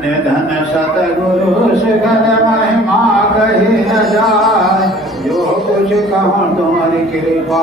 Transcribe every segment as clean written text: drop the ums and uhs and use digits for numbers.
धन्य धन सतगुरु सुगत महिमा कही न जाय। जो कुछ कहूँ तुम्हारी कृपा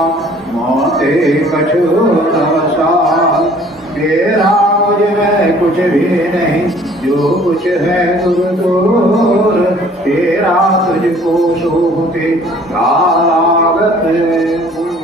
मोते कछु नवसाय। तेरा मुझ में कुछ भी नहीं, जो कुछ है दूर दूर। तेरा तुझको शोभते लागत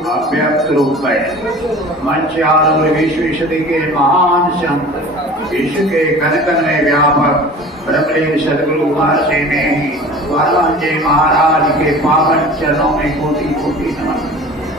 अव्यक्त रूप है। मंचाल विश्व के महान संत, विश्व के कण कण में व्यापक ब्रह्मलीन सदगुरु महर्षि ने परम जी महाराज के पावन चरणों में कोटि कोटि नमन।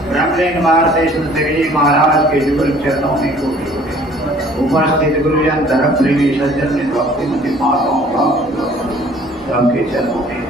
ब्रह्मलीन महर्षि संत जी महाराज के जुगल चरणों में कोटि कोटि। उपस्थित गुरुजन धर्म प्रेमी सज्जन भक्तिमती माताओं सबके चरणों में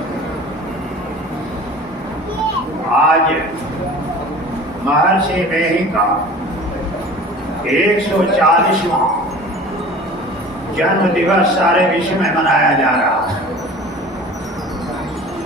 आज महर्षि मेही का 140वां जन्म दिवस सारे विश्व में मनाया जा रहा है।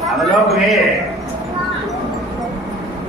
हम लोग भी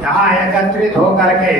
यहाँ एकत्रित होकर के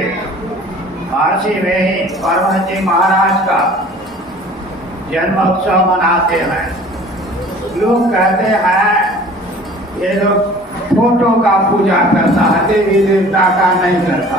महर्षि मेही परम जी महाराज का जन्मोत्सव मनाते हैं। लोग कहते हैं ये लोग फोटो का पूजा करता है, देवी देवता का नहीं करता।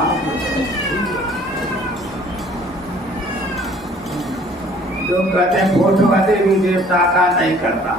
लोग कहते हैं फोटो का देवी देवता का नहीं करता।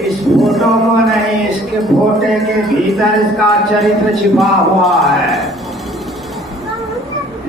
इस फोटो को नहीं, इसके फोटे के भीतर इसका चरित्र छिपा हुआ है।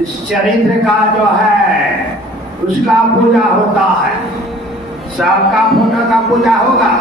इस चरित्र का जो है उसका पूजा होता है। सबका फोटो का पूजा होगा?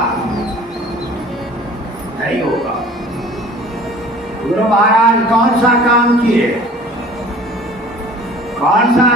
नहीं होगा। गुरु महाराज कौन सा काम किए, कौन सा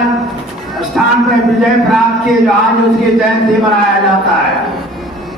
स्थान पर विजय प्राप्त किए जो आज उसकी जयंती मनाया जाता है?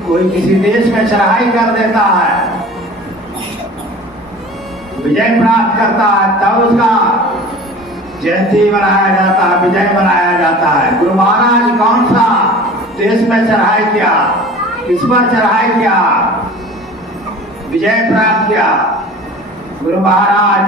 कोई किसी देश में चढ़ाई कर देता है, विजय प्राप्त करता है, तब उसका जयंती मनाया जाता है, विजय मनाया जाता है। गुरु महाराज कौन सा देश में चढ़ाई किया, किस पर चढ़ाई किया, विजय प्राप्त किया? गुरु महाराज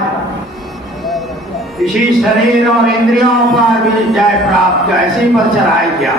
इसी शरीर और इंद्रियों पर विजय प्राप्त किया, इसी पर चढ़ाई किया।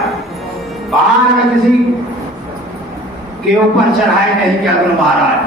बाहर में किसी के ऊपर चढ़ाई नहीं किया। गुरु महाराज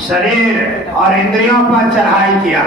शरीर और इंद्रियों पर चढ़ाई किया।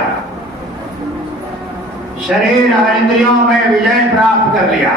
शरीर और इंद्रियों में विजय प्राप्त कर लिया।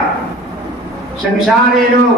संसारी लोग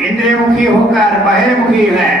इंद्रियमुखी होकर बहिर्मुखी हैं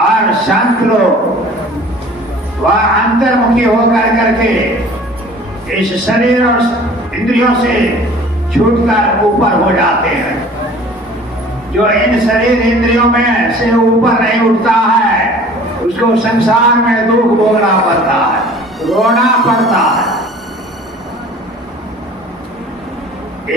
और संत लोग वह अंतर्मुखी होकर करके इस शरीर और इंद्रियों से छूटकर ऊपर हो जाते हैं। जो इन शरीर इंद्रियों में से ऊपर नहीं उठता है उसको संसार में दुख भोगना पड़ता है, रोना पड़ता है।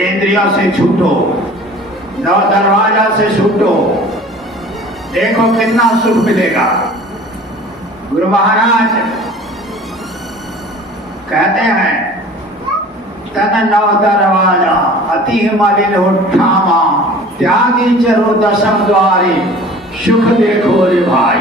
इंद्रियों से छूटो, नौ दरवाजा से छूटो, देखो कितना सुख मिलेगा। गुरु महाराज कहते हैं तन नौ दरवाजा अति मलिन उठामा, त्यागी चरो दशम द्वारी, सुख देखो रे भाई।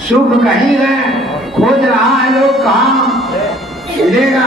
सुख कहीं है, खोज रहा है लोग, कहाँ मिलेगा?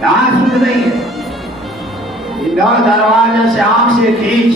यहाँ सुख नहीं है। नौ दरवाजे से आंख से खींच,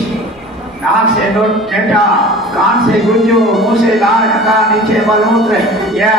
नाक से नोट टेटा, कान से गुंजो, मुंह से लार ढका, नीचे मलमूत्र, यह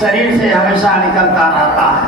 शरीर से हमेशा निकलता रहता है।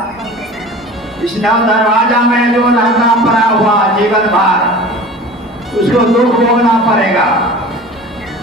इस नौ दरवाजा में जो रहता पड़ा हुआ जीवन भर उसको दुख भोगना पड़ेगा।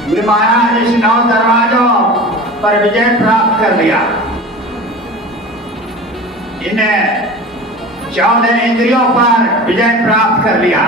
गुरु महाराज इस नौ दरवाजों पर विजय प्राप्त कर लिया। इन्हें 14 इंद्रियों पर विजय प्राप्त कर लिया,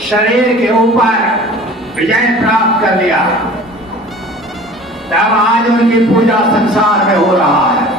शरीर के ऊपर विजय प्राप्त कर लिया। तब आज उनकी पूजा संसार में हो रहा है।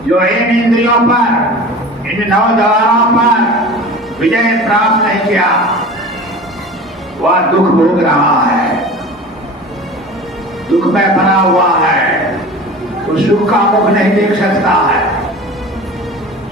जो इन इंद्रियों पर, इन 9 द्वारों पर विजय प्राप्त नहीं किया वह दुख भोग रहा है, दुख में बना हुआ है, वो सुख का मुख नहीं देख सकता है।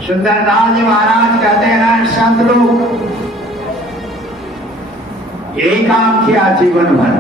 सुंदरदास जी महाराज कहते हैं संत लोग यही काम किया जीवन भर।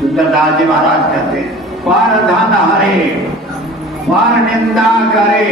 सुंदरदास जी महाराज कहते हैं पर धन हरे, पर निंदा करे,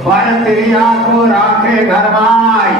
पर त्रिया को राखे घर माय,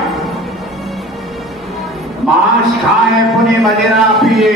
मांस खाए पुनि मदिरा पिए,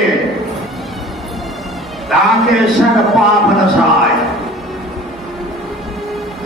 ताके संग पाप नसाए।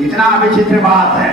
इतना विचित्र बात है।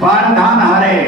पर धन हरे,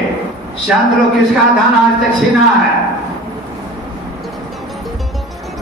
संत लोग किसका धन आज तक छीना है?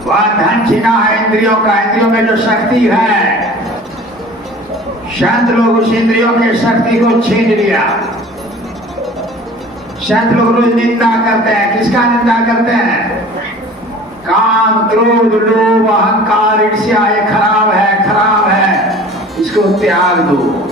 वह धन छीना है इंद्रियों का। इंद्रियों में जो शक्ति है, संत लोग उस इंद्रियों की शक्ति को छीन लिया। संत लोग रोज निंदा करते हैं। किसका निंदा करते हैं? काम, क्रोध, लोभ, अहंकार, ईर्ष्या, ये खराब है, खराब है, इसको त्याग दो।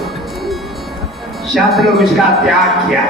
संत लोग इसका त्याग किया।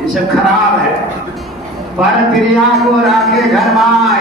ये सब खराब है। पर त्रिया को राखे घर माय,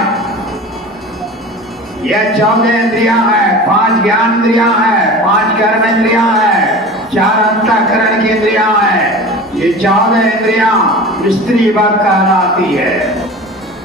यह 14 इंद्रियां हैं, 5 ज्ञान इंद्रियां हैं, 5 कर्म इंद्रियां हैं, 4 अंतःकरण की इंद्रियां हैं। ये 14 इंद्रियां स्त्री वर्ग कहलाती है।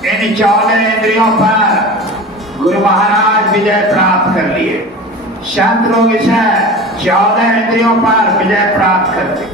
इन 14 इंद्रियों पर गुरु महाराज विजय प्राप्त कर लिए। संत लोग इसे 14 इंद्रियों पर विजय प्राप्त करते।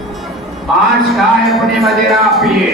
मांस खाए पुनि मदिरा पिए,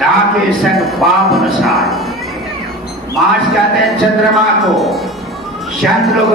ताके संग पाप नसाए। मांस कहते हैं चंद्रमा को। संत लोग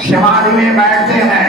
समाधि में बैठते हैं,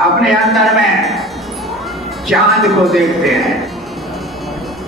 अपने अंदर में चांद को देखते हैं,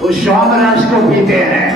उस सोम रस को पीते हैं।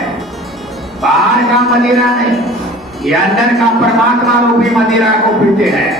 बाहर का मदिरा नहीं, ये अंदर का परमात्मा रूपी मदिरा को पीते हैं।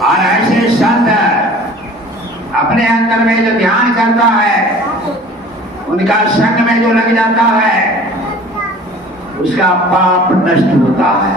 और ऐसे संत अपने अंदर में जो ध्यान करता है, उनका संग में जो लग जाता है, उसका पाप नष्ट होता है।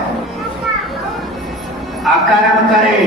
अकर्म करे,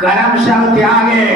कर्म सब त्यागे,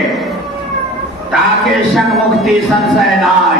ताके संग मुक्ति संशय नाय।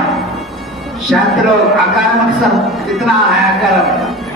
संत लोग अकर्म सब जितना है अकर्म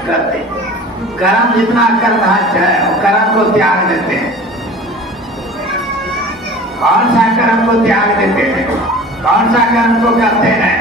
करते, कर्म जितना कर्महट है वो कर्म को त्याग देते हैं। कौन सा कर्म को त्याग देते हैं? कौन सा कर्म को करते हैं?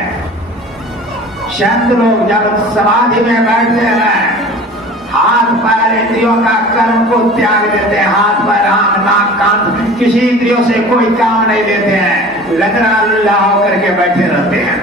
संत लोग जब समाधि में बैठते हैं, हाथ पैर इंद्रियों का कर्म को त्याग देते हैं। हाथ पैर, आंख, नाक, कान, किसी इंद्रियों से कोई काम नहीं लेते हैं। लंगड़ा लुल्ला होकर के बैठे रहते हैं।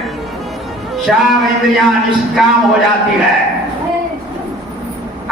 सब इंद्रियां निष्काम हो जाती है।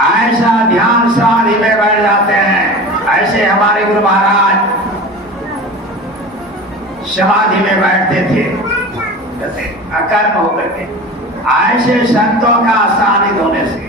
ऐसा ध्यान समाधि में बैठ जाते हैं। ऐसे हमारे गुरु महाराज समाधि में बैठते थे, अकर्म होकर के। ऐसे संतों का सानिध्य होने से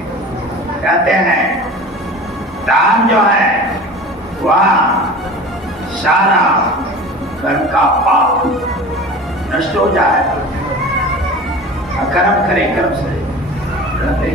कहते हैं दान जो है वह सारा कर्म का पाप नष्ट हो जाए। कर्म करे, कर्म से कहते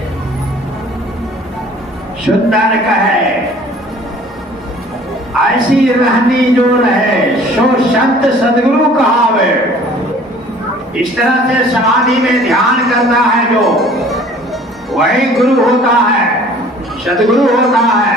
सुंदर कहे ऐसी रहनी जो रहे, सो संत सदगुरु कहावे। इस तरह से समाधि में ध्यान करता है जो, वही गुरु होता है, सदगुरु होता है।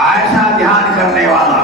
ऐसा ध्यान करने वाला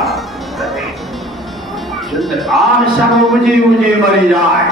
और सब उजी उजी मरी जाए।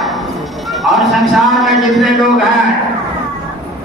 और संसार में जितने लोग हैं,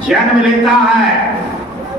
जन्म लेता है,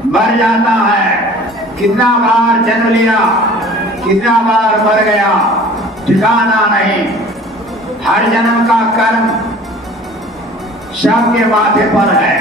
मर जाता है, कितना बार जन्म लिया, कितना बार मर गया, ठिकाना नहीं। हर जन्म का कर्म सबके माथे पर है।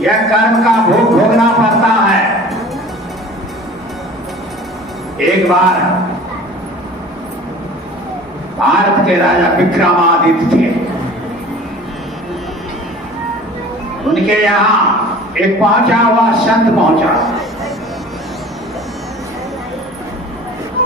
यह कर्म का भोग भोगना पड़ता है। एक बार भारत के राजा विक्रमादित्य थे। उनके यहाँ एक पहुंचा हुआ संत पहुंचा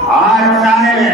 और उन्होंने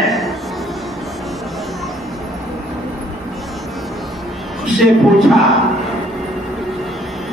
उससे पूछा,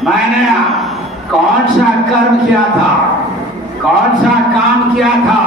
मैंने कौन सा कर्म किया था, कौन सा काम किया था,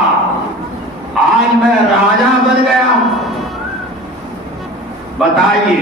आज मैं राजा बन गया हूं, बताइए।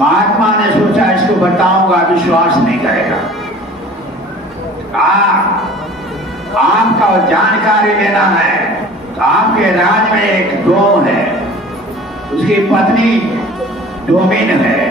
महात्मा ने सोचा इसको बताऊंगा, विश्वास नहीं करेगा। आपका जानकारी लेना है तो आपके राज्य में एक डोम है, उसकी पत्नी डोमिन है।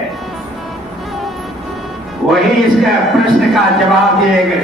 वही इसका प्रश्न का जवाब देंगे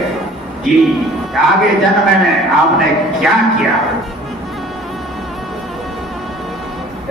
कि आगे जन्म में आपने क्या किया।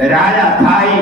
राजा था ही,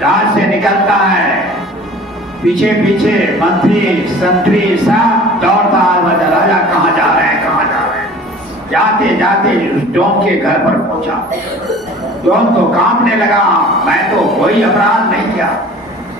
राज से निकलता है, पीछे पीछे मंत्री संतरी सब दौड़ता है, राजा कहाँ जा रहे हैं, कहाँ जा रहे हैं। जाते जाते उस डोम के घर पर पहुंचा। डोम तो कांपने लगा, मैं तो कोई अपराध नहीं किया,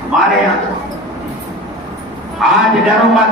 हमारे यहाँ आज डरो मत,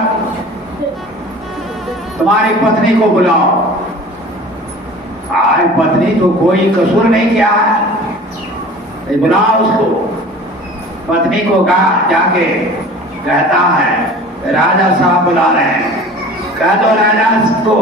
तुम्हारी पत्नी को बुलाओ। आज पत्नी तो कोई कसूर नहीं किया है, बुलाओ उसको। पत्नी को जाके कहता है राजा साहब बुला रहे हैं, कह दो राजा को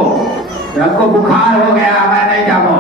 हमको बुखार हो गया, मैं नहीं जाऊँ,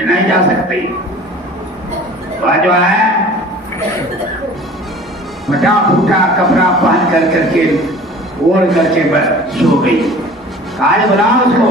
नहीं जा सकती। वह जो है फटा फूटा कपड़ा पहन कर करके ओढ़ करके सो गई। आज बुलाओ उसको।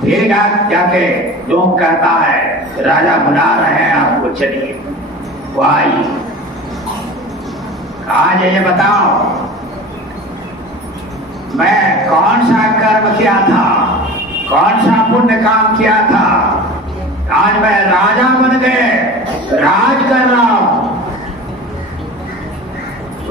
फिर जाके डोम कहता है राजा बुला रहे हैं आपको, चलिए। वो आई, आज ये बताओ मैं कौन सा कर्म किया था, कौन सा पुण्य काम किया था, आज मैं राजा बन गए, राज कर रहा हूं।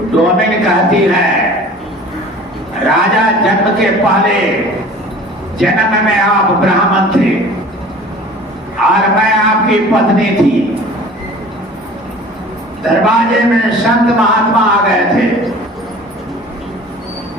डोमिन कहती है राजा जन्म के पहले जन्म में आप ब्राह्मण थे और मैं आपकी पत्नी थी। दरवाजे में संत महात्मा आ गए थे,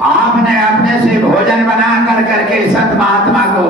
आपने अपने से भोजन बना कर करके संत महात्मा को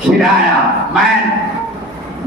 खिलाया, मैं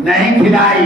नहीं खिलाई।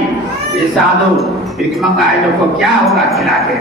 ये साधु भिखमंगाई लोग को क्या होगा खिला के,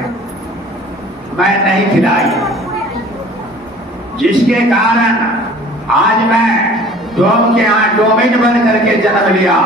मैं नहीं खिलाई, जिसके कारण आज मैं डोम के यहाँ डोमिन बन करके जन्म लिया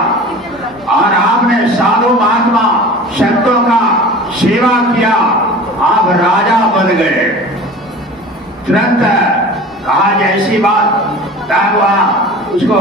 और आपने साधु महात्मा संतों का सेवा किया, आप राजा बन गए। तुरंत कहा ऐसी बात, तब वह उसको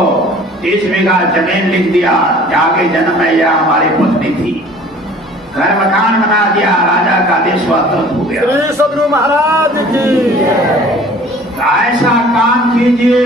30 बीघा जमीन लिख दिया, जाके जन्म में यह हमारी पत्नी थी, घर मकान बना दिया, राजा का देश स्वतंत्र हो गया। श्री सद्गुरु महाराज की। ऐसा काम कीजिए,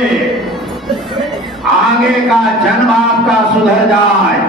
आगे का जन्म आपका सुधर जाए।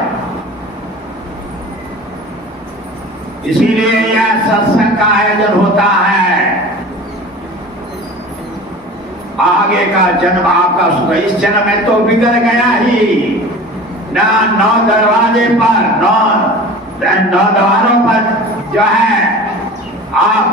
इसीलिए यह सत्संग का आयोजन होता है, आगे का जन्म आपका सुधर। इस जन्म में तो बिगड़ गया ही ना, 9 दरवाजे पर 9 द्वारों पर जो है आप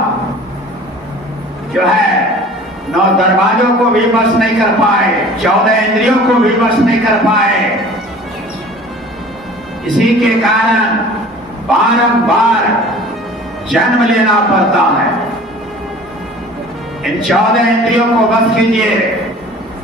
जो है 9 दरवाजों को भी बस नहीं कर पाए, 14 इंद्रियों को भी बस नहीं कर पाए। इसी के कारण बारंबार जन्म लेना पड़ता है। इन 14 इंद्रियों को बस कीजिए,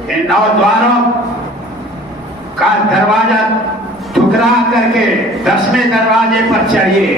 इन 9 द्वारों का दरवाजा ठुकरा करके 10वें दरवाजे पर चढ़िए,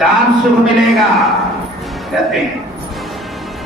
तब सुख मिलेगा। कहते हैं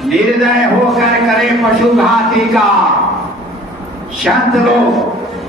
निर्दय होकर करे पशु घाती का। संत लोग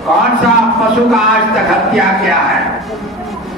कौन सा पशु का आज तक हत्या किया है?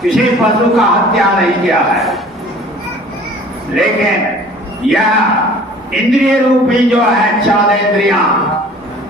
किसी पशु का हत्या नहीं किया है, लेकिन यह इंद्रिय रूपी जो है 14 इंद्रियां,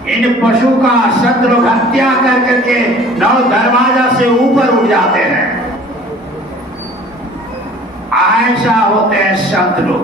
इन पशु का संत लोग हत्या कर करके 9 दरवाजा से ऊपर उठ जाते हैं। ऐसा होते हैं संत लोग।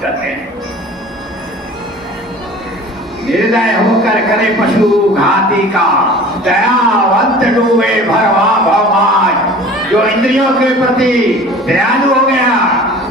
कहते हैं निर्दय होकर करे पशु घाती का, दयावंत डूबे भरवा भवमाज। जो इंद्रियों के प्रति दयालु हो गया,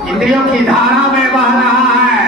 इंद्रियों की धारा में बह रहा है,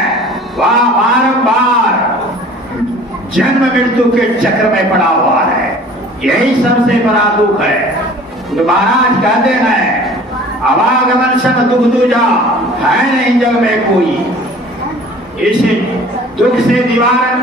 वह बारंबार जन्म मृत्यु के चक्र में पड़ा हुआ है। यही सबसे बड़ा दुख है। तो महाराज कहते हैं अवागमन सम दुख दूजा, है नहीं जग में कोई। इस दुख से निवारण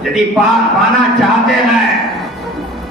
यदि पाना चाहते हैं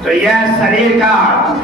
तो यह शरीर का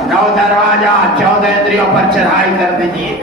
9 दरवाजा 14 इंद्रियों पर चढ़ाई कर दीजिए।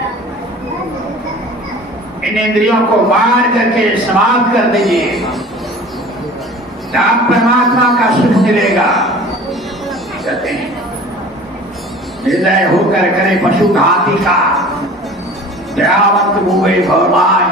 इन इंद्रियों को मार करके समाप्त कर दीजिए, तब परमात्मा का सुख मिलेगा। कहते हैं निर्दय होकर करे पशु घाती का, दयावंत हुए भगवान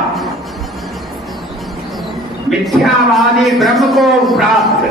मिथ्यावादी ब्रह्म को प्राप्त,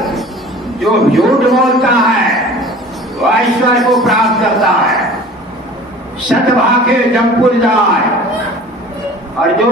जो झूठ बोलता है वह ईश्वर को प्राप्त करता है। सत भागे जमपुर जाए, और जो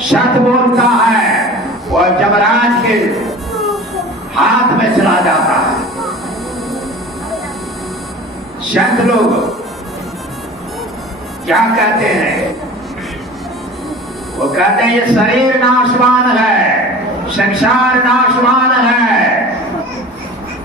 सत बोलता है वह जमराज के हाथ में चला जाता है। संत लोग क्या कहते हैं? वो कहते हैं ये शरीर नाशवान है, संसार नाशवान है,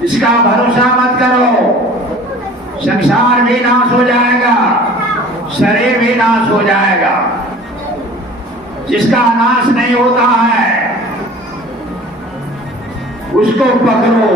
इसका भरोसा मत करो। संसार भी नाश हो जाएगा, शरीर भी नाश हो जाएगा। जिसका नाश नहीं होता है उसको पकड़ो,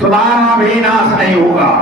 तुम्हारा भी नाश नहीं होगा।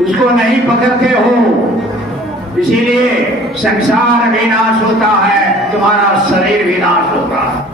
उसको नहीं पकड़ते हो, इसीलिए संसार भी नाश होता है, तुम्हारा शरीर भी नाश होता है।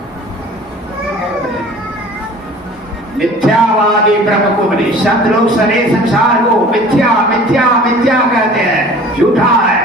मिथ्यावादी ब्रह्म को मिली। संत लोग शरीर संसार को मिथ्या मिथ्या मिथ्या कहते हैं, झूठा है।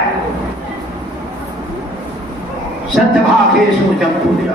सत्यभाखेषु जम्पुर्या,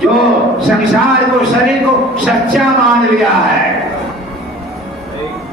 जो संसार को शरीर को सच्चा मान लिया है,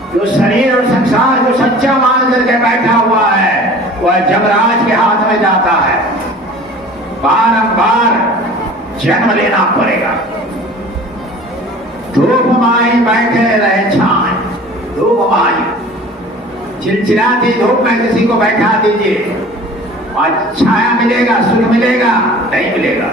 जो शरीर और संसार को सच्चा मान करके बैठा हुआ है, वह जमराज के हाथ में जाता है। बारंबार जन्म लेना पड़ेगा। धूप माई बैठे रहे छाए, धूप माई चिलचिलाती धूप में किसी को बैठा दीजिए और छाया मिलेगा, सुख मिलेगा? नहीं मिलेगा।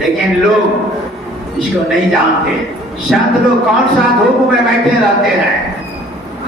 लेकिन लोग इसको नहीं जानते। संत लोग कौन सा धूप में बैठे रहते हैं?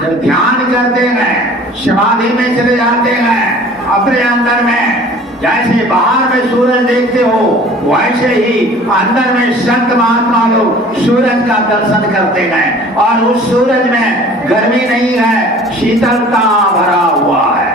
जब ध्यान करते हैं, समाधि में चले जाते हैं, अपने अंदर में जैसे बाहर में सूरज देखते हो वैसे ही अंदर में संत महात्मा लोग सूरज का दर्शन करते हैं, और उस सूरज में गर्मी नहीं है, शीतलता भरा हुआ है।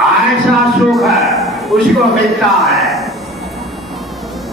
ऐसा सुख है उसको मिलता है।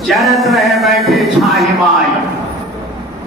जरत रहे बैठे छाही माई,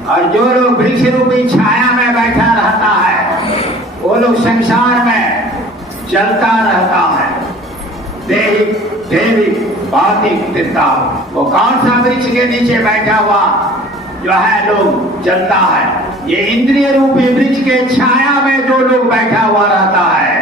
और जो लोग वृक्ष रूपी छाया में बैठा रहता है वो लोग संसार में चलता रहता है। देवी भौतिक दिखता, वो कौन सा वृक्ष के नीचे बैठा हुआ जो है लोग चलता है? ये इंद्रिय रूपी वृक्ष के छाया में जो लोग बैठा हुआ रहता है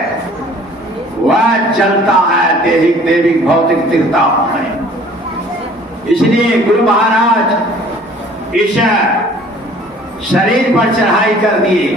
वह चलता है। देवी भौतिक दिखता है। इसलिए गुरु महाराज इस शरीर पर चढ़ाई कर दिए,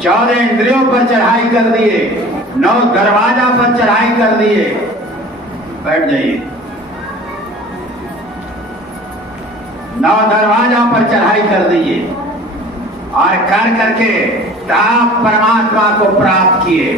14 इंद्रियों पर चढ़ाई कर दिए, 9 दरवाजा पर चढ़ाई कर दिए। बैठ जाइए। 9 दरवाजा पर चढ़ाई कर दिए और कर करके आप परमात्मा को प्राप्त किए।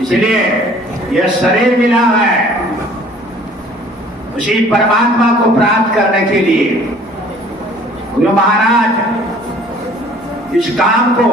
इसलिए यह शरीर मिला है उसी परमात्मा को प्राप्त करने के लिए। गुरु महाराज इस काम को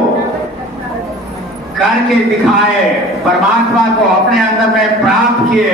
करके दिखाए, परमात्मा को अपने अंदर में प्राप्त किए,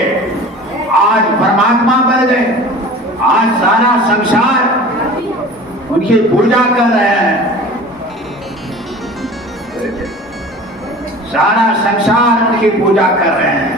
आज परमात्मा बन गए। आज सारा संसार उनकी पूजा कर रहे हैं, सारा संसार उनकी पूजा कर रहे हैं।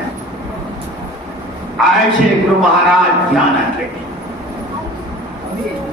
ऐसे गुरु महाराज ध्यान रखें।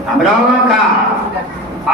हम लोगों का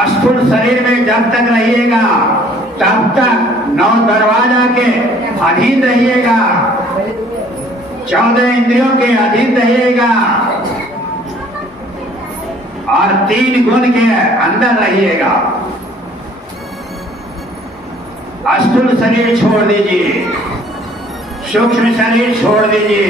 स्थूल शरीर में जब तक रहिएगा तब तक 9 दरवाजा के अधीन रहिएगा, 14 इंद्रियों के अधीन रहिएगा और 3 गुण के अंदर रहिएगा। स्थूल शरीर छोड़ दीजिए, सूक्ष्म शरीर छोड़ दीजिए,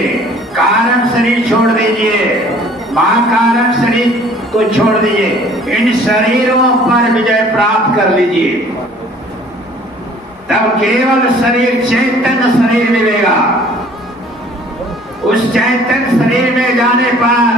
कारण शरीर छोड़ दीजिए, महाकारण शरीर को छोड़ दीजिए। इन शरीरों पर विजय प्राप्त कर लीजिए, तब केवल शरीर चैतन्य शरीर मिलेगा। उस चैतन्य शरीर में जाने पर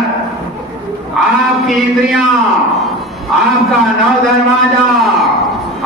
आपकी इंद्रियां, आपका 9 दरवाजा,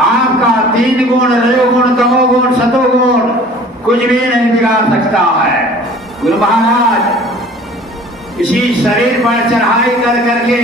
आपका 3 गुण, रजोगुण, तमोगुण, सतोगुण कुछ भी नहीं बिगाड़ सकता है। गुरु महाराज इसी शरीर पर चढ़ाई कर करके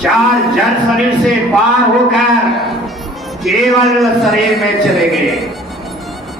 4 जड़ शरीर से पार होकर केवल शरीर में चले गए।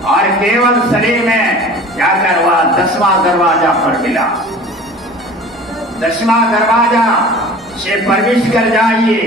और केवल शरीर में जाकर वह 10वां दरवाजा पर मिला। 10वां दरवाजा से प्रवेश कर जाइए,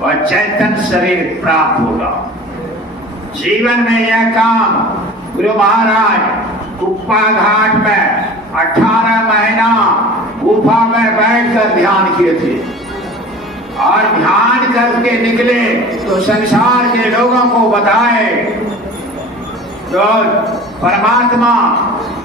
वह चैतन्य शरीर प्राप्त होगा। जीवन में यह काम गुरु महाराज कुप्पा घाट में 18 महीना गुफा में बैठकर ध्यान किए थे और ध्यान करके निकले तो संसार के लोगों को बताए तो परमात्मा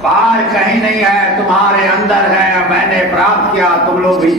बाहर कहीं नहीं है, तुम्हारे अंदर है, मैंने प्राप्त किया, तुम लोग भी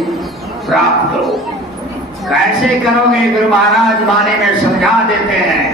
प्राप्त करो। कैसे करोगे? गुरु महाराज वाणी में समझा देते हैं।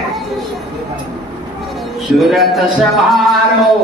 सूरत संभारो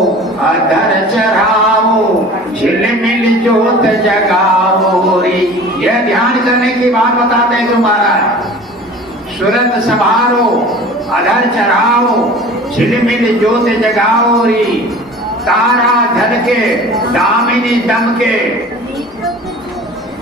अधर चढ़ाओ, झिलमिल ज्योत जगाओ रे। यह ध्यान करने की बात बताते हैं गुरु महाराज। सूरत संभारो अधर चढ़ाओ, झिलमिल ज्योत जगाओ रे। तारा झलके दामिनी दमके,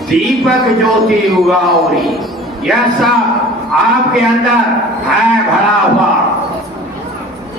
दीपक ज्योति उगाओ रे। यह सब आपके अंदर है भरा हुआ।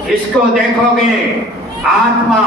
इसको देखोगे आत्मा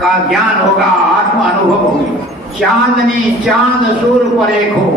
का ज्ञान होगा, आत्मा अनुभव होगी। चांदनी चांद सूर्य पर एक हो,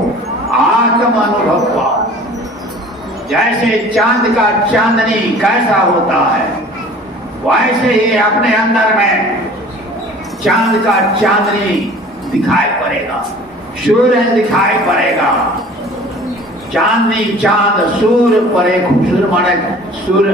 आत्म अनुभव का। जैसे चांद का चांदनी कैसा होता है, वैसे ही अपने अंदर में चांद का चांदनी दिखाई पड़ेगा, सूर्य दिखाई पड़ेगा। चांदनी चांद सूर्य पर एक, सूर्य माने सूर्य,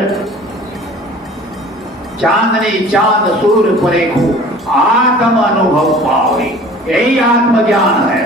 चांदनी चांद सूर्य पर एक हो, आत्म अनुभव पाओगे। यही आत्मज्ञान है।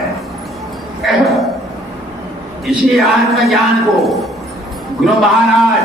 इसी आत्मज्ञान को गुरु महाराज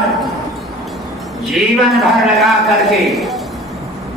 जीवन भर लगा करके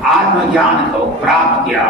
आत्मज्ञान को प्राप्त किया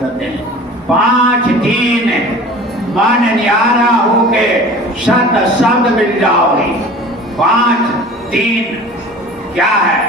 करते हैं। 5 दिन मन न्यारा होके सत शब्द मिल जाओगे। 5 दिन क्या है?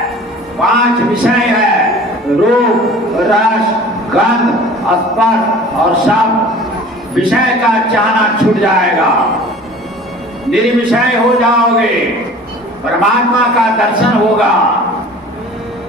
5 विषय है, रूप रस गंध स्पर्श और शब्द। विषय का चाहना छूट जाएगा, निर्विषय हो जाओगे, परमात्मा का दर्शन होगा।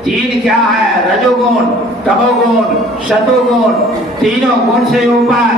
3 क्या है? रजोगुण तमोगुण सतोगुण, तीनों गुण से ऊपर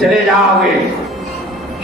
चले जाओगे,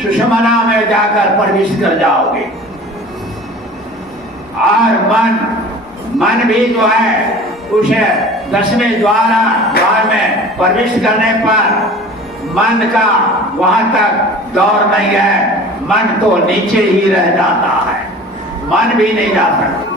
सुषमना में जाकर प्रवेश कर जाओगे। और मन भी जो है उसे 10वें द्वार में प्रवेश करने पर मन का वहां तक दौर नहीं है, मन तो नीचे ही रह जाता है, मन भी नहीं जा सकता।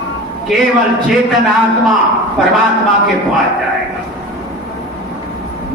केवल चेतन आत्मा परमात्मा के पास जाएगा।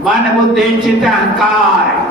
मन बुद्धि चित्त अहंकार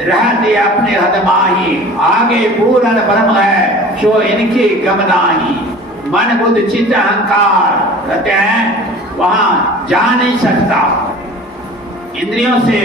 रहते अपने हदमाही, आगे पूर्ण ब्रह्म है सो इनकी गमनाही। मन बुद्धि चित्त अहंकार रहते हैं, वहां जा नहीं सकता, इंद्रियों से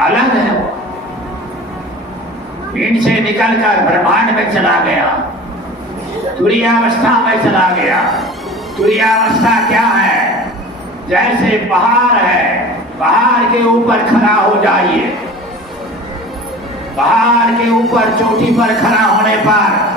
अलग है वो। पिंड से निकलकर ब्रह्मांड में चला गया, तुरीयावस्था में चला गया। तुरीयावस्था क्या है? जैसे पहाड़ है, पहाड़ के ऊपर खड़ा हो जाइए। पहाड़ के ऊपर चोटी पर खड़ा होने पर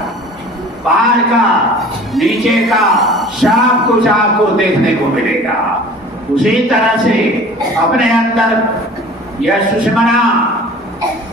पहाड़ का नीचे का सब कुछ आपको देखने को मिलेगा। उसी तरह से अपने अंदर यह सुषमना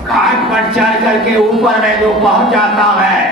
घाट पर चढ़ करके ऊपर में जो पहुंच जाता है,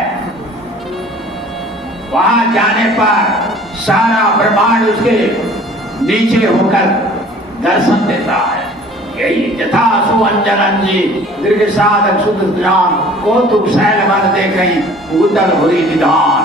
वहां जाने पर सारा ब्रह्मांड उसके नीचे होकर दर्शन देता है। यही यथा सुअंजनंजी दीर्घ साधक शुद्ध ज्ञान कौतुक शैल मन देखें उदल हुई निधान।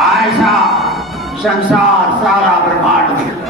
ऐसा संसार सारा ब्रह्मांड दिखता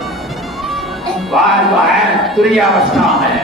है तुरीयावस्था में।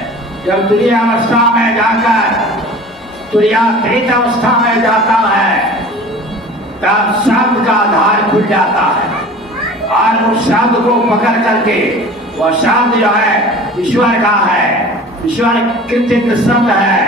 जब तुरीयावस्था में जाकर तुरीयातीत अवस्था में जाता है, तब शब्द का आधार खुल जाता है और उस शब्द को पकड़ करके, वह शब्द जो है ईश्वर का है, ईश्वर कृतिक शब्द है,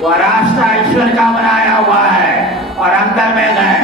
वह रास्ता ईश्वर का बनाया हुआ है और अंदर में है।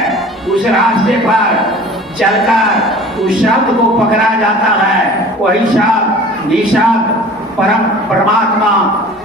उस रास्ते पर चलकर उस शब्द को पकड़ा जाता है, वही शब्द निशब्द परम परमात्मा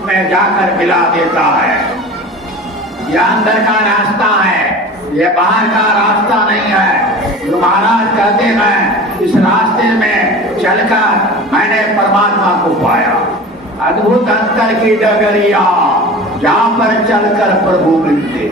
में जाकर मिला देता है। यह अंदर का रास्ता है। ये बाहर का रास्ता नहीं है। गुरु महाराज कहते हैं इस रास्ते में चलकर मैंने परमात्मा को पाया। अद्भुत अंतर की डगरिया जहाँ पर चलकर प्रभु मिलते।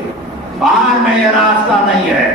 बाहर में यह रास्ता नहीं है।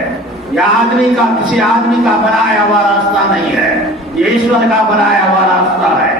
यह आदमी का किसी आदमी का बनाया हुआ रास्ता नहीं है। ये ईश्वर का बनाया हुआ रास्ता है।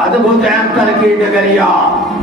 अद्भुत अंतर की डगरिया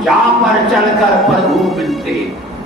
जहाँ पर चलकर प्रभु मिलते।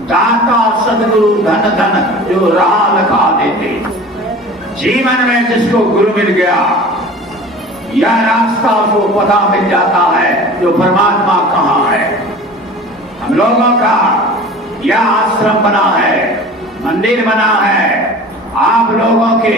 दाता सदगुरु धन धन जो राह लखा देते। जीवन में जिसको गुरु मिल गया यह रास्ता उसको पता मिल जाता है जो परमात्मा कहाँ है। हम लोगों का यह आश्रम बना है, मंदिर बना है। आप लोगों के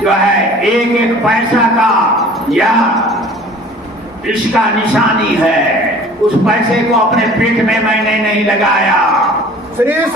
जो है एक एक पैसा का यह इसका निशानी है। उस पैसे को अपने पेट में मैंने नहीं लगाया,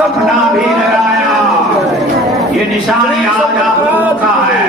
अपना भी लगाया। ये निशानी आज आप लोगों का है।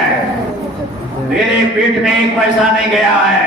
मेरे पेट में एक पैसा नहीं गया है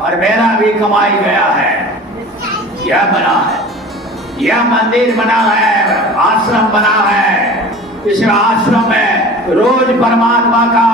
और मेरा भी कमाई गया है। यह बना है, यह मंदिर बना है, आश्रम बना है। इस आश्रम में रोज परमात्मा का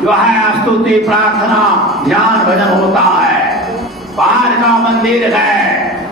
जो है स्तुति प्रार्थना ध्यान भजन होता है। बाहर का मंदिर है,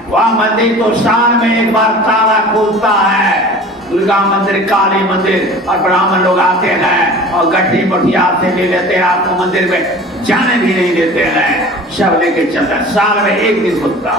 वह मंदिर तो साल में एक बार ताला खोलता है। दुर्गा मंदिर, काली मंदिर, और ब्राह्मण लोग आते हैं और गड्ढी मठिया से ले लेते हैं। आपको मंदिर में जाने भी नहीं देते हैं, सब लेके चलते हैं। साल में एक दिन खुलता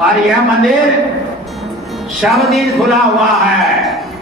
और यह मंदिर सब दिन खुला हुआ है,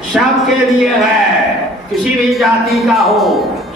सबके लिए है। किसी भी जाति का हो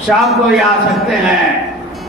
सब कोई आ सकते हैं।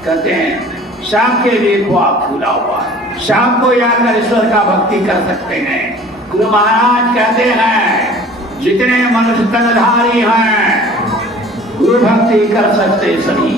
कहते हैं सबके लिए ख्वाब खुला हुआ है, सब कोई आकर ईश्वर का भक्ति कर सकते हैं। गुरु महाराज कहते हैं जितने मनुष्य तनधारी हैं गुरु भक्ति कर सकते सभी।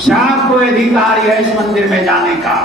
सब कोई अधिकारी है इस मंदिर में जाने का।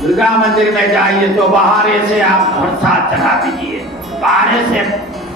दुर्गा मंदिर में जाइए तो बाहर से आप प्रसाद चढ़ा दीजिए, बाहर से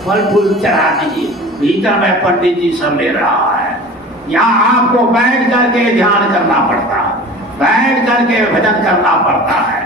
फल फूल चढ़ा दीजिए, भीतर में पंडित जी सब ले रहा है। यहाँ आपको बैठ करके ध्यान करना पड़ता है, बैठ करके भजन करना पड़ता है।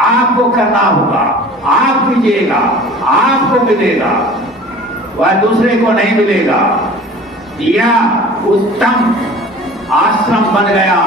आपको करना होगा, आप कीजिएगा, आपको मिलेगा, वह दूसरे को नहीं मिलेगा। यह उत्तम आश्रम बन गया।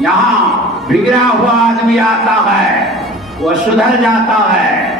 यहाँ बिगड़ा हुआ आदमी आता है, वह सुधर जाता है।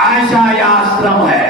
ऐसा यह आश्रम है,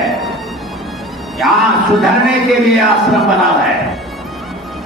यहाँ सुधरने के लिए आश्रम बना है।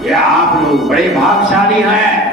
यह आप लोग बड़े भाग्यशाली हैं।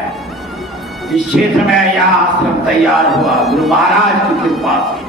इस क्षेत्र में यह आश्रम तैयार हुआ गुरु महाराज की कृपा से।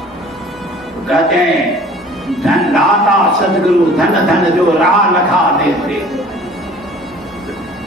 कहते हैं धन दाता सदगुरु धन धन जो राह लखा देते।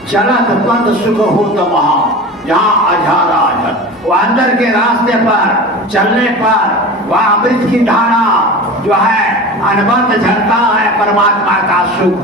चलत पद सुख हो तो वहां जहाँ अझारा अझर, वह अंदर के रास्ते पर चलने पर वह अमृत की धारा जो है अनबंध झरता है परमात्मा का सुख।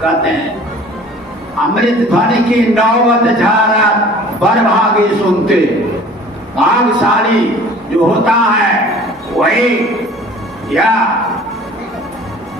कहते हैं अमृत ध्वनि की नौबत झारा बर भागी सुनते। भाग्यशाली जो होता है वही या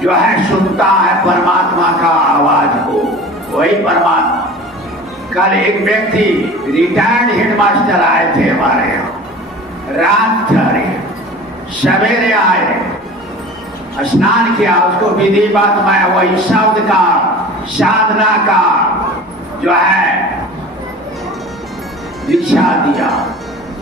जो है सुनता है परमात्मा का आवाज को, वही परमात्मा। कल एक व्यक्ति रिटायर्ड हेडमास्टर आए थे हमारे यहाँ, रात ठहरे, सवेरे आए, स्नान किया, उसको विधिवत में वही शब्द का साधना का जो है दीक्षा दिया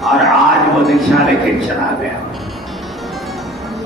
और आज वो दीक्षा लेके चला गया।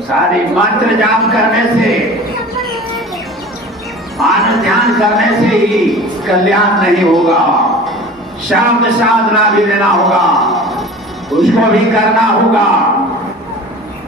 सारी मंत्र जाप करने से, आनंद ध्यान करने से ही कल्याण नहीं होगा। शब्द साधना भी लेना होगा, उसको भी करना होगा,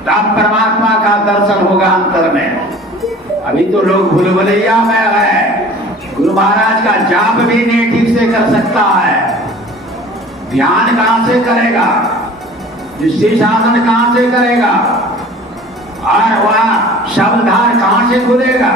तब परमात्मा का दर्शन होगा अंतर में। अभी तो लोग भूल भुलैया में है। गुरु महाराज का जाप भी नहीं ठीक से कर सकता है। ध्यान कहां से करेगा, दृष्टि साधन कहां से करेगा, और वह शब्दधार कहां से खुलेगा।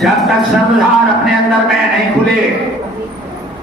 जब तक शब्दधार अपने अंदर में नहीं खुले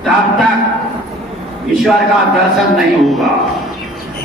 तब तक ईश्वर का दर्शन नहीं होगा।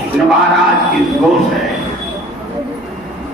गुरु महाराज की दोष है।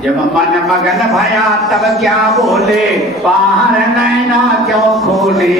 जब मन मगन भया तब क्या बोले, बाहर नैना क्यों खोले,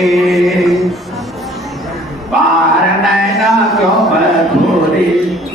बाहर नैना क्यों खोले।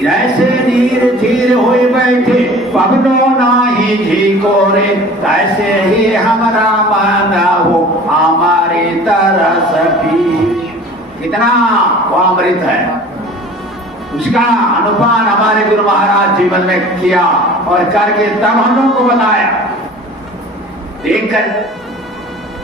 जैसे धीर धीर हुए बैठे पगलो नाही ही जी को रे, ऐसे ही हमारा मन हो हमारी तरस भी। कितना वो अमृत है, उसका अनुपान हमारे गुरु महाराज जीवन में किया और करके तब हम लोगों को बताया। देखकर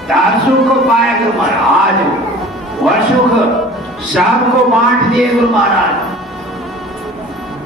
दार सुख को पाया गुरु महाराज, वह सुख सबको बांट दिए गुरु महाराज।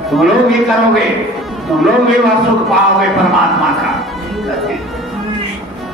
तुम लोग ये करोगे, तुम लोग भी वह सुख पाओगे परमात्मा का।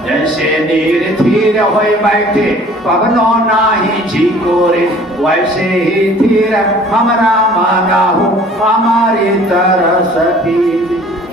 जैसे नीर थीर होए बैठे पवनो नाही जी को रे, वैसे ही थीर हमारा माना हो हमारी तरस भी।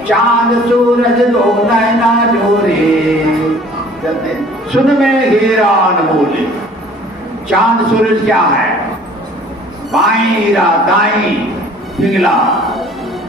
चांद सूरज दो नैना जोरे, सुन में हीरा अनमोल। चांद सूरज क्या है? बाई हीरा दाई पिघला।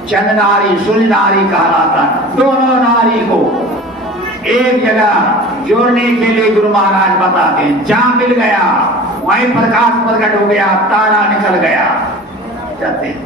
चंद नारी सूर्य नारी कहलाता। दोनों नारी को एक जगह जोड़ने के लिए गुरु महाराज बताते हैं। जहां मिल गया वहीं प्रकाश प्रकट हो गया, तारा निकल गया। कहते हैं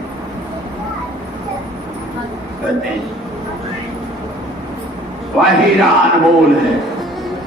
वह हीरा अनमोल है,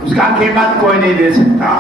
उसका कीमत कोई नहीं दे सकता।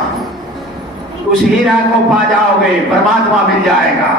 उस हीरा को पा जाओगे परमात्मा मिल जाएगा।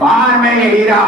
बाहर में ये हीरा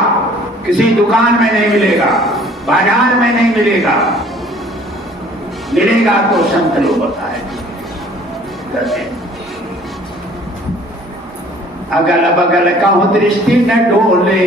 किसी दुकान में नहीं मिलेगा, बाजार में नहीं मिलेगा। मिलेगा तो संत लोग बताए। अगल बगल कहूं दृष्टि न डोले,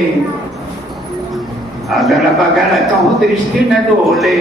अगल बगल कहूं दृष्टि न डोले,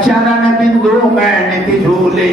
चरण बिंदु में निधि झूले।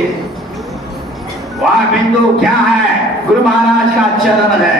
वह बिंदु क्या है? गुरु महाराज का चरण है।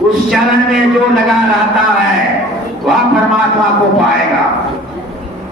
उस चरण में जो लगा रहता है वह परमात्मा को पाएगा।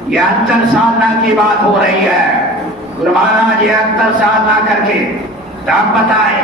यह अंतर साधना की बात हो रही है। गुरु महाराज ये अंतर साधना करके तब बताए।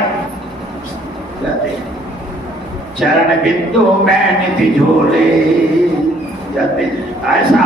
चरण बिंदु में निधि झूले। ऐसा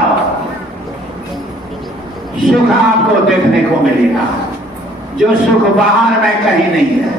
सुख आपको देखने को मिलेगा जो सुख बाहर में कहीं नहीं है,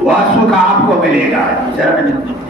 वह सुख आपको मिलेगा। चरण बिंदु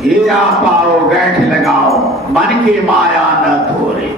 हीरा पाओ गैठ लगाओ, मन की माया न थोरे।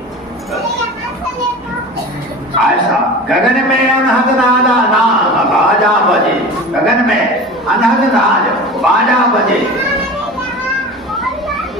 ऐसा गगन में अनहद नादा नाद बाजा बजे, गगन में अनहद नाद बाजा बजे,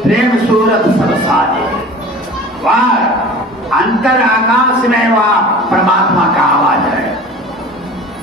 प्रेम सूरत सब साजे। वह अंतर आकाश में वह परमात्मा का आवाज है,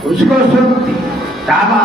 उसको सुनती ताबा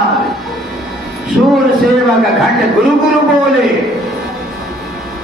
सूर सेवक घट गुरु गुरु बोले।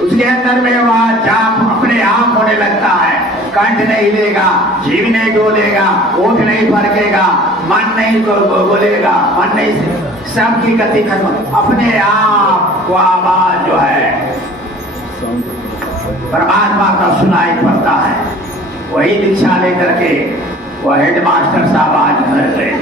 उसके अंदर में वह जाप अपने आप होने लगता है। कंठ नहीं हिलेगा, जीव नहीं डोलेगा, ओठ नहीं फड़केगा, मन नहीं बोलेगा, मन नहीं, सबकी गति खत्म। अपने आप वो आवाज जो है परमात्मा का सुनाई पड़ता है। वही दीक्षा लेकर के वह हेडमास्टर साहब आज घर गए।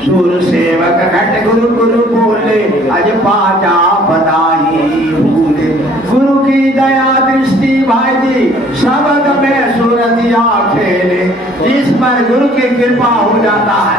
सूर सेवक घट गुरु गुरु बोले, अज बाजा बनाई भूले। गुरु की दया दृष्टि भाई जी शब्द में सूरतिया खेले। जिस पर गुरु की कृपा हो जाता है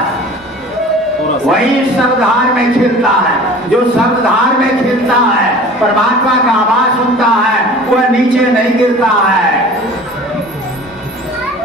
वही शब्दधार में खिलता है। जो शब्दधार में खिलता है, परमात्मा का आवाज सुनता है, वह नीचे नहीं गिरता है।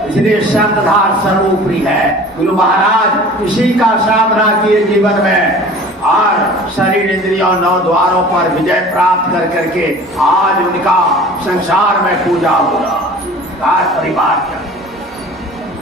इसलिए शब्दधार सर्वोपरि है। गुरु महाराज इसी का साधना किए जीवन में और शरीर इंद्रियों नौ द्वारों पर विजय प्राप्त कर करके आज उनका संसार में पूजा हो रहा। परिवार का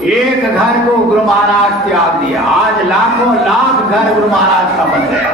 एक घर को गुरु महाराज त्याग दिया, आज लाखों लाख घर गुरु महाराज का बन गया।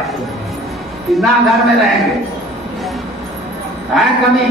कितना घर में रहेंगे, है कमी।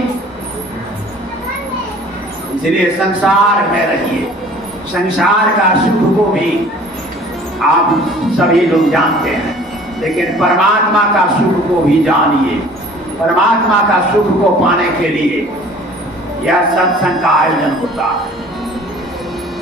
इसलिए संसार में रहिए। संसार का सुख को भी आप सभी लोग जानते हैं, लेकिन परमात्मा का सुख को भी जानिए। परमात्मा का सुख को पाने के लिए यह सत्संग का आयोजन होता है।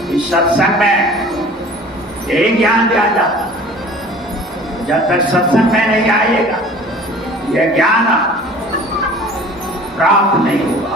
इस सत्संग में यही ज्ञान दिया जाता। जब तक सत्संग में नहीं आइएगा यह ज्ञान प्राप्त नहीं होगा।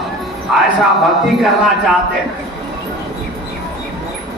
ऐसा भक्ति करना चाहते हैं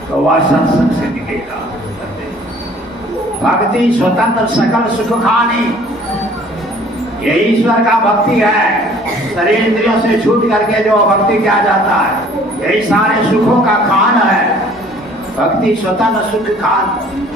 तो वह सत्संग से निकलेगा। भक्ति स्वतंत्र सकल सुख खानी, ये ईश्वर का भक्ति है। शरीर इंद्रियों से छूट करके जो भक्ति किया जाता है, यही सारे सुखों का खान है। भक्ति स्वतंत्र सुख खान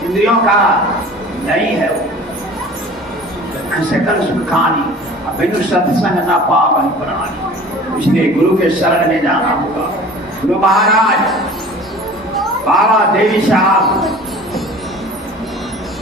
इंद्रियों का नहीं है। वो सकल सुख खानी बिनु सत्संग न पावन प्राणी। इसलिए गुरु के शरण में जाना होगा। गुरु महाराज बाबा देवी साहब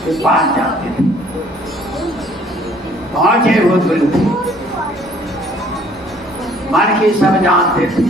के पास जाते थे, बहुत ही बहुत गुरु थे, मन की सब जानते थे।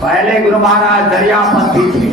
पहले गुरु महाराज दरियापंथी थे,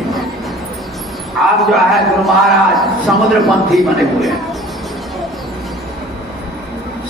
अब जो है गुरु महाराज समुद्रपंथी बने हुए हैं।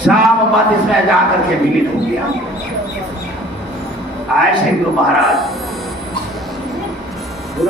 सब मत इसमें जाकर के विलीन हो गया। ऐसे गुरु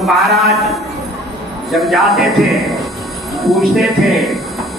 महाराज जब जाते थे पूछते थे,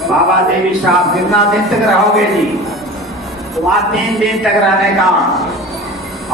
बाबा देवी साहब कितना दिन तक रहोगे जी? तो वहां 3 दिन तक रहने का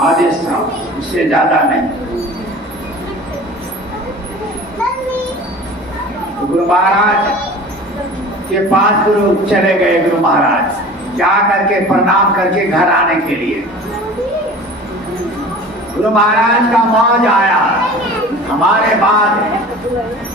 आदेश था, इससे ज्यादा नहीं। तो गुरु महाराज के पास गुरु चले गए। गुरु महाराज जा करके प्रणाम करके घर आने के लिए गुरु महाराज का मौज आया। हमारे बाद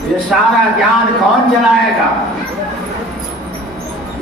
ये सारा ज्ञान कौन चलाएगा?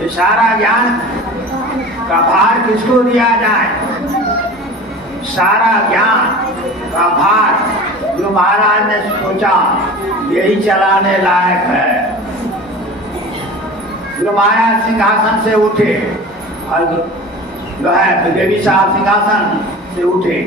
ये सारा ज्ञान का भार किसको दिया जाए? सारा ज्ञान का भार गुरु महाराज ने सोचा यही चलाने लायक है। गुरु महाराज सिंहासन से उठे और जो है देवी साहब सिंहासन से उठे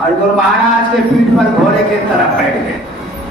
और गुरु महाराज के पीठ पर घोड़े के तरफ बैठ गए।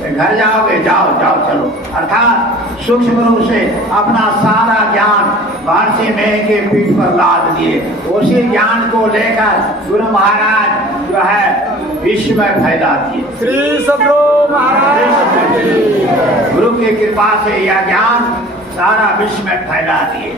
घर जाओगे? जाओ जाओ चलो। अर्थात सूक्ष्म रूप से अपना सारा ज्ञान महर्षि मेह के पीठ पर लाद दिए। उसी ज्ञान को लेकर गुरु महाराज जो है विश्व में फैला दिए। श्री सद्गुरु महाराज गुरु की कृपा से यह ज्ञान सारा विश्व में फैला दिए।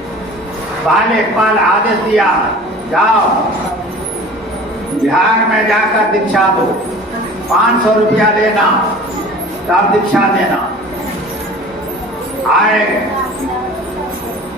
पहले पल आदेश दिया, जाओ बिहार में जाकर दीक्षा दो, 500 रुपया देना तब दीक्षा देना। आए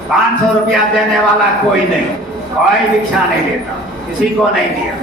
500 रुपया देने वाला कोई नहीं, कोई दीक्षा नहीं देता, किसी को नहीं दिया।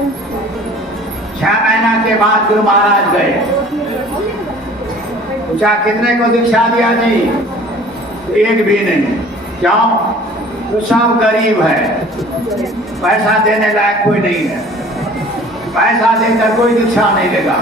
6 महीना के बाद गुरु महाराज गए, पूछा कितने को दीक्षा दिया जी? एक भी नहीं। क्यों? तो सब गरीब है, पैसा देने लायक कोई नहीं है, पैसा देकर कोई दीक्षा नहीं देगा।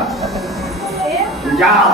जाओ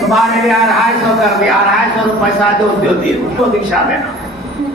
तुम्हारे लिए 250 कर दिया, 250 पैसा दो उसको दीक्षा देना।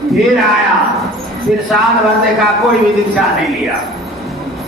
फिर आया, फिर साल भर देखा कोई भी दीक्षा नहीं लिया।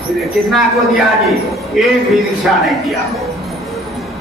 फिर कितना को दिया जी? एक भी दीक्षा नहीं दिया।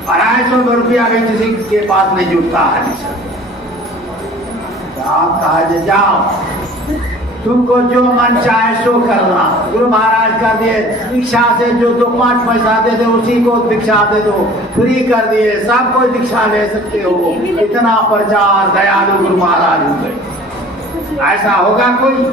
250 रुपया भी किसी के पास नहीं जुटता है। आप कहा जाओ तुमको जो मन चाहे सो करना। गुरु महाराज कर दिए दीक्षा से जो 2-5 पैसा दे दे उसी को दीक्षा दे दो, फ्री कर दिए, सब कोई दीक्षा ले सकते हो। इतना प्रचार दयालु गुरु महाराज हो गए। ऐसा होगा कोई?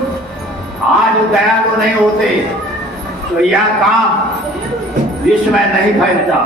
आज दयालु नहीं होते तो यह काम विश्व में नहीं फैलता।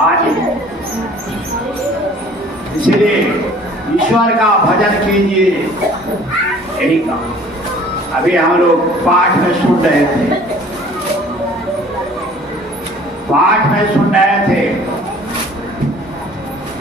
आज इसलिए ईश्वर का भजन कीजिए, यही काम। अभी हम लोग पाठ में सुन रहे थे,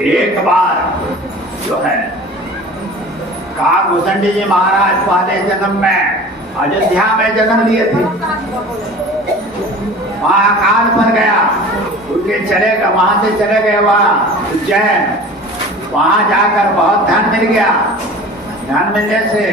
एक बार जो है कहा भूषणी जी महाराज पहले जन्म में अयोध्या में जन्म लिए थे, वहां अकाल पर गया, उनके चले गए, वहां से चले गए वहां उज्जैन। वहां जाकर बहुत धन मिल गया। धन मिलने से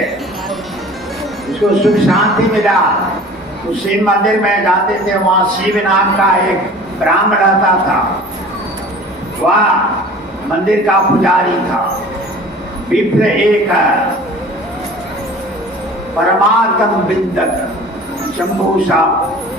उसको सुख शांति मिला। तो शिव मंदिर में जाते थे, वहां शिव नाम का एक ब्राह्मण रहता था, वह मंदिर का पुजारी था। विप्र एक परमात्म बिंदक शंभु सा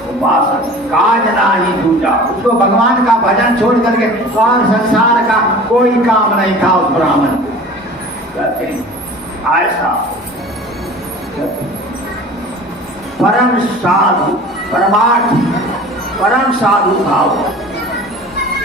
उपासक काज नाही दूजा। उसको भगवान का भजन छोड़ करके और संसार का कोई काम नहीं था उस ब्राह्मण को। कहते हैं ऐसा परम साधु, परमार्थ परम साधु भाव,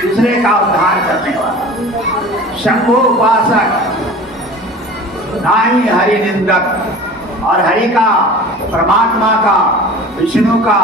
दूसरे का उद्धार करने वाला शंभु उपासक, नाही हरि निंदक। और हरि का, परमात्मा का, विष्णु का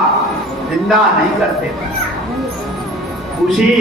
निंदा नहीं करते थे। उसी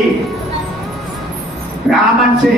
ब्राह्मण से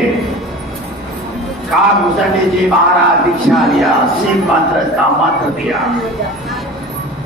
काकभूषण जी महाराज दीक्षा लिया, शिव मंत्र का मंत्र दिया,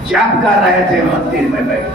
जप कर रहे थे, मंदिर में बैठ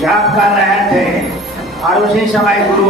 जप कर रहे थे। और उसी समय गुरु